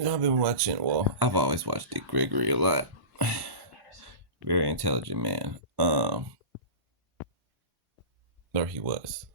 I've been watching. Well, I've always watched Dick Gregory a lot. Very intelligent man. There he was.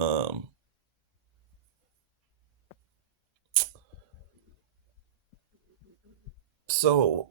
Um, so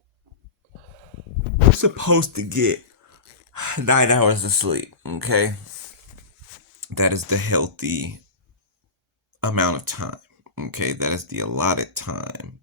we're supposed to get 9 hours of sleep. Okay, that is the healthy amount of time. Okay, that is the allotted time.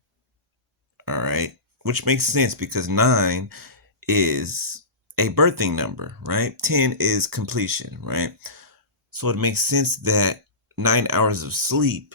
All right, which makes sense because nine is a birthing number, right? 10 is completion, right? So it makes sense that 9 hours of sleep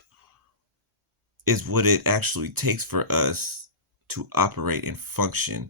is what it actually takes for us to operate and function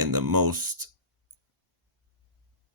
in the most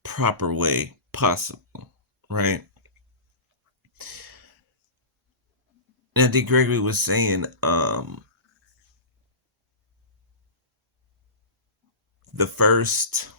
proper way possible, right? Now, D. Gregory was saying the first,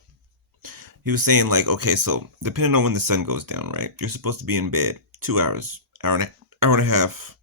he was saying, like, okay, so depending on when the sun goes down, right? You're supposed to be in bed 2 hours, hour and a half,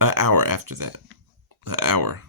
an hour after that, an hour.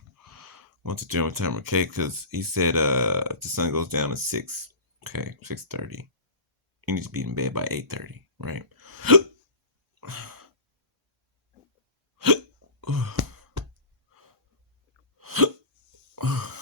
What's the general time? Okay, because he said the sun goes down at 6. Okay, 6:30. You need to be in bed by 8:30, right?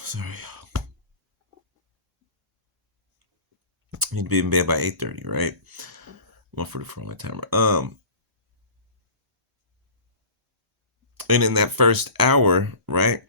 Sorry. You need to be in bed by 8:30, right? 1:44 on my timer. And in that first hour, right,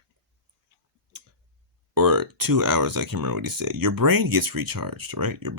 or 2 hours, I can't remember what he said. Your brain gets recharged, right? Your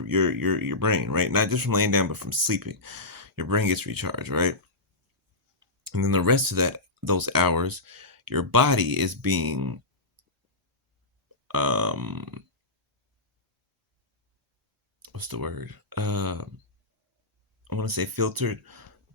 brain, right? Not just from laying down, but from sleeping. Your brain gets recharged, right? And then the rest of those hours, your body is being um what's the word? I want to say filtered,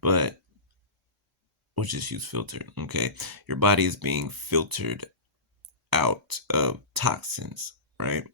but we'll just use filtered. Okay, your body is being filtered out of toxins, right?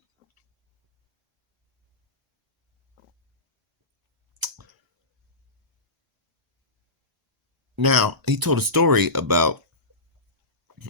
Now he told a story about,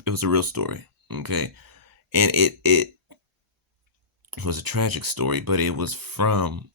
it was a real story, okay, and it was a tragic story, but it was from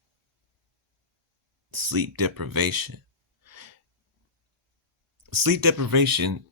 sleep deprivation. Sleep deprivation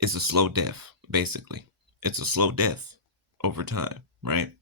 is a slow death, basically. It's a slow death over time, right?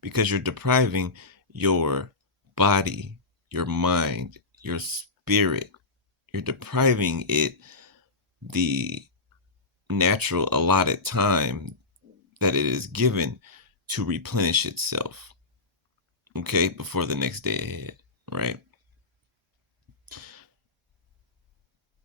Because you're depriving your body, your mind, your spirit, you're depriving it the natural allotted time that it is given to replenish itself, okay, before the next day ahead, right?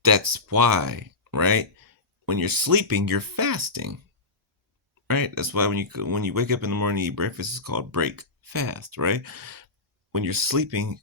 That's why, right? When you're sleeping, you're fasting, right? That's why when you wake up in the morning, you eat breakfast, is called break fast, right? When you're sleeping,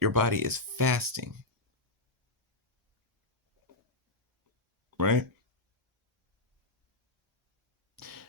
your body is fasting, right?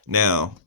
Now,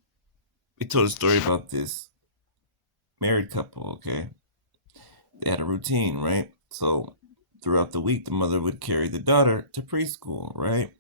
we told a story about this married couple, okay? They had a routine, right? So throughout the week, the mother would carry the daughter to preschool, right?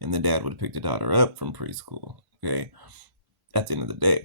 And the dad would pick the daughter up from preschool, okay? At the end of the day.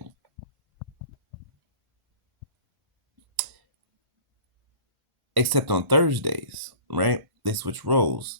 Except on Thursdays, right? They switch roles.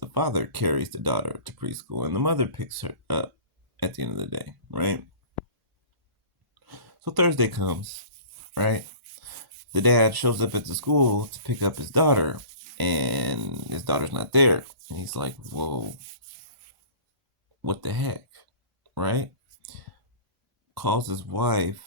The father carries the daughter to preschool and the mother picks her up at the end of the day, right? So Thursday comes, right? The dad shows up at the school to pick up his daughter, and his daughter's not there. And he's like, whoa, what the heck, right? Calls his wife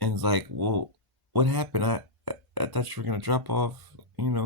and is like, whoa, what happened? I thought you were going to drop off,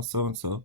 so and so.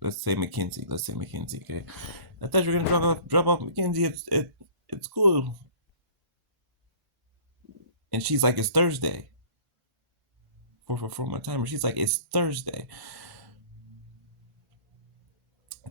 Let's say Mackenzie. Okay. I thought you were gonna drop off Mackenzie at school. And she's like, it's Thursday. 444 my timer. She's like, it's Thursday.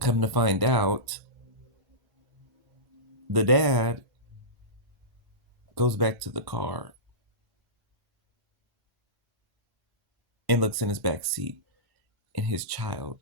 Come to find out, the dad goes back to the car and looks in his back seat, and his child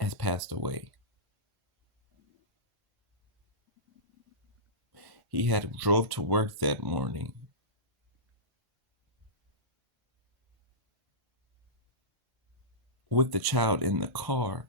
has passed away. He had drove to work that morning with the child in the car,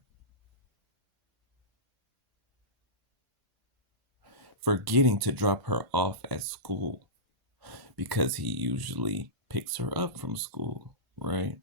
forgetting to drop her off at school because he usually picks her up from school, right?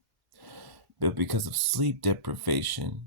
But because of sleep deprivation,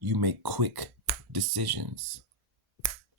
you make quick decisions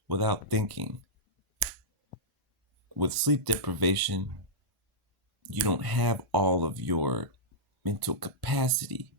without thinking. With sleep deprivation, you don't have all of your mental capacity.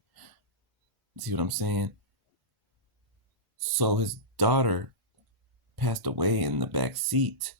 See what I'm saying? So his daughter passed away in the back seat,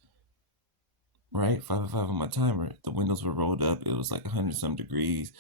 right? 5:05 on my timer. The windows were rolled up. It was like 100 some degrees,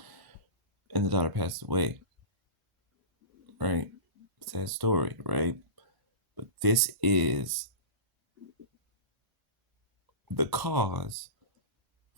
and the daughter passed away, right? Sad story, right? But this is the cause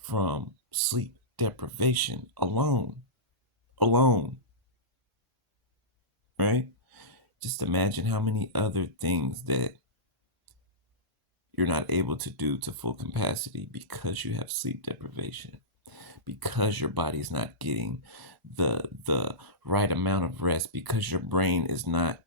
from sleep deprivation alone. Alone, right? Just imagine how many other things that you're not able to do to full capacity because you have sleep deprivation, because your body's not getting the right amount of rest, because your brain is not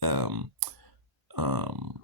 um, um,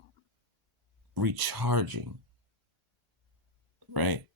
recharging, right,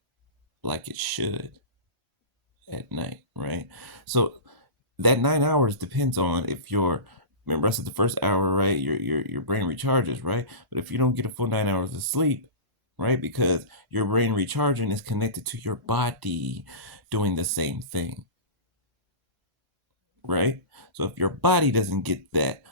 like it should at night, right? So that 9 hours depends on if you're, remember I said the first hour, right? Your brain recharges, right? But if you don't get a full 9 hours of sleep, right? Because your brain recharging is connected to your body doing the same thing, right? So if your body doesn't get that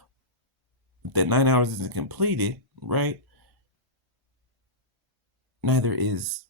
9 hours isn't completed, right? Neither is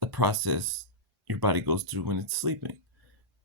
the process your body goes through when it's sleeping,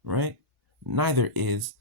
right? Neither is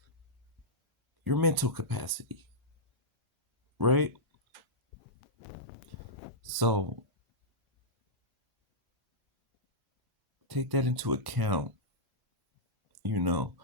your mental capacity, right? So take that into account, you know.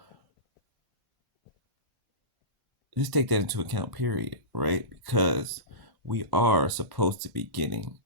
Just take that into account, period, right? Because we are supposed to be getting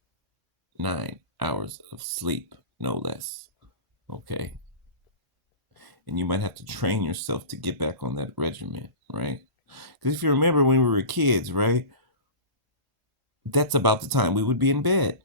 9 hours of sleep, no less, okay? And you might have to train yourself to get back on that regimen, right? Because if you remember when we were kids, right, that's about the time we would be in bed,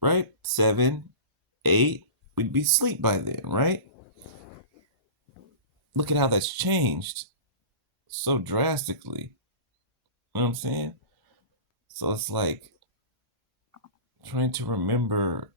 right? 7, 8, we'd be asleep by then, right? Look at how that's changed so drastically. You know what I'm saying? So it's like trying to remember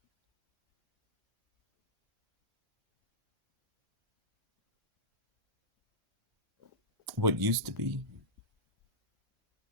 what used to be,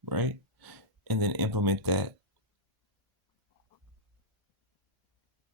right? And then implement that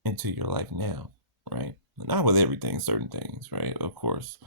into your life now, right? Not with everything, certain things, right? Of course.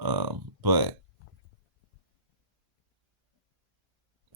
But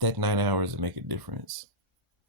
that 9 hours will make a difference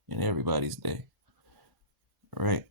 in everybody's day, right?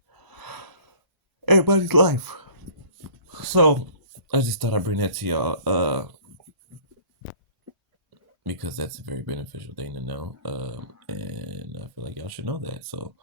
Everybody's life. So I just thought I'd bring that to y'all, because that's a very beneficial thing to know. And I feel like y'all should know that. So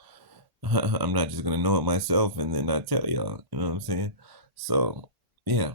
I'm not just gonna know it myself and then not tell y'all. You know what I'm saying? So yeah.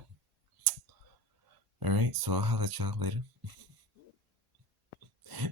All right. So I'll holler at y'all later.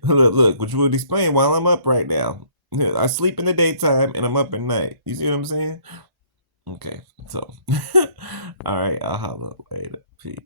Look, which would explain why I'm up right now. I sleep in the daytime and I'm up at night. You see what I'm saying? Okay. So, all right. I'll holler later. Peace.